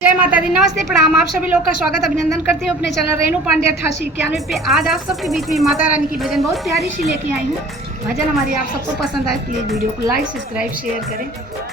जय माता दी, नमस्ते, प्रणाम। आप सभी लोग का स्वागत अभिनंदन करती हूँ अपने चैनल रेणु पांड्या 8891 पे। आज आप सबके बीच में माता रानी की भजन बहुत प्यारी सी लेके आई हूँ। भजन हमारी आप सबको पसंद आए, प्लीज वीडियो को लाइक सब्सक्राइब शेयर करें।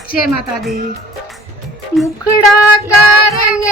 जय माता दी। मुखड़ा का रंग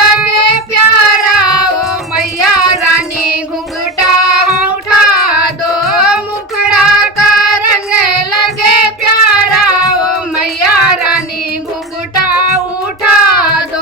लगे प्यारा, ओ मैया रानी घुंघटा उठा दो। मुखड़ा का रंग लगे प्यारा, ओ मैया रानी घुंघटा उठा दो।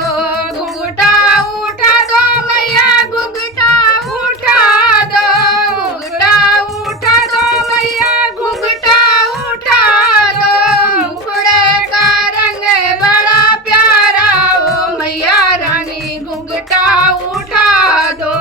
घुंघटा उठा दो मैया, घुंघटा उठा दो। घुंघटा उठा दो मैया, घुंघटा उठा दो। मुखड़े का रंग बड़ा प्यारा, ओ मैया रानी घुंघटा उठा दो।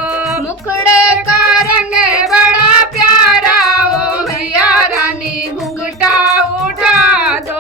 मुखड़े का रंग बड़ा प्यारा, ओ मैया रानी घुंघटा उठा दो।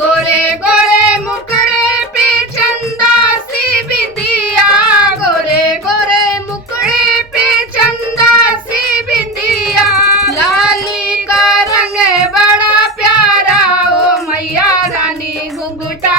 गोरे गोरे मुखड़े पे चंदा सी बिंदिया, गोरे गोरे मुखड़े पे चंदा सी बिंदिया। लाली का रंग बड़ा प्यारा, ओ मैया रानी घुंघटा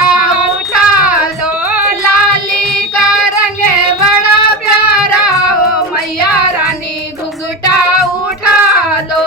उठा दो। लाली का रंग बड़ा प्यारा, ओ मैया रानी घुंघटा उठा दो।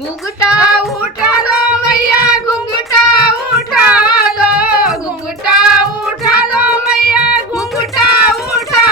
घुंघटा उठा दो मैया, घुंघटा उठा दो। घुंघटा उठा दो मैया, घुंघटा उठा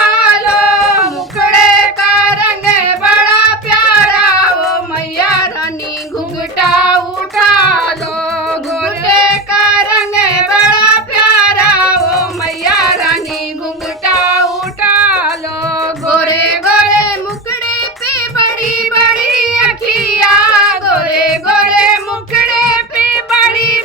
लो। मुखड़े का रंग बड़ा प्यारा, ओ मैया रानी घुंघटा उठा दो। घुंघटे का रंग बड़ा प्यारा, ओ मैया रानी घुंघटा उठा लो। गोरे गोरे मुखड़े पे बड़ी बड़ी अखिया, गोरे गोरे मुखड़े पे बड़ी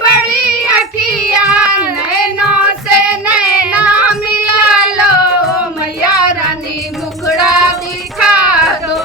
बड़ी अखिया। नैनों से नैना मिला लो, मैया रानी मुखड़ा दिखा दो।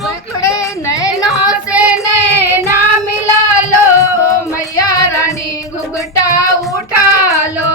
मुखड़े नैनों से नैना मिला लो, मैया रानी घुंघटा उठा लो।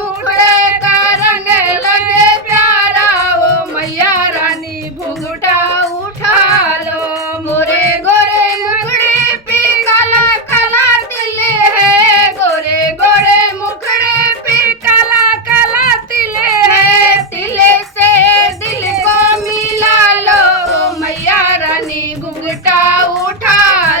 मुखड़े का रंग लगे प्यारा, ओ मैया रानी घुंघटा उठा लो। गोरे गोरे मुखड़े पे काला काला तिल है, गोरे गोरे मुखड़े पे काला काला तिल है। तिले से दिल को मिला लो, मैया रानी घुंघटा उठा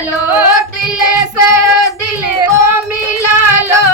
लो। तिले से दिल को मिला लो,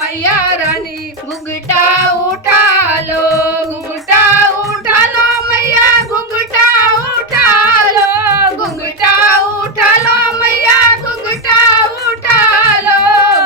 मैया रानी घुंघटा उठा लो। घुंघटा उठा लो मैया, घुंघटा उठा लो। घुंघटा उठा लो मैया, घुंघटा उठा लो।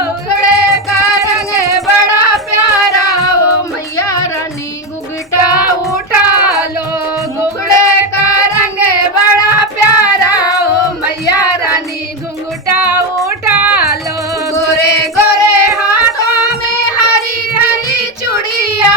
मुखड़े का रंग बड़ा प्यारा, ओ मैया रानी घुंघटा उठा लो। मुखड़े का रंग बड़ा प्यारा, ओ मैया रानी घुंघटा उठा लो। गोरे गोरे हाथों में हरी हरी चूड़िया,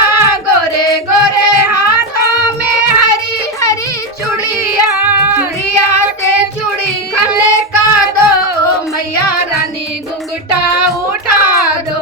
गोरे गोरे हाथों में हरी हरी चूड़िया। चूड़िया से चूड़ी खले का दो, मैया रानी घुंघटा उठा दो।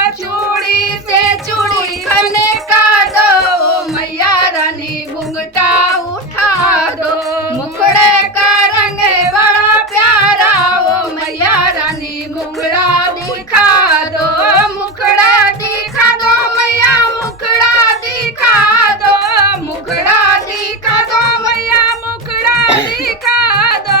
चूड़ी से चूड़ी खले का दो, मैया रानी घुंघटा उठा दो। मुखड़े का रंग बड़ा प्यारा, ओ मैया रानी घुंघटा दिखा दो। मुखड़ा दिखा दो मैया, मुखड़ा दिखा दो। मुखड़ा दिखा दो मैया, मुखड़ा दिखा दो।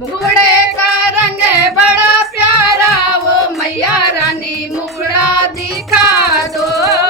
मुखड़े का रंग बड़ा प्यारा, ओ मैया रानी मुखड़ा दिखा दो।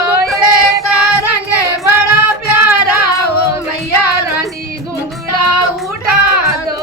मुखड़े का रंग बड़ा प्यारा, ओ मैया रानी घुंघटा उठा दो।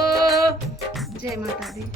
जय माता दी।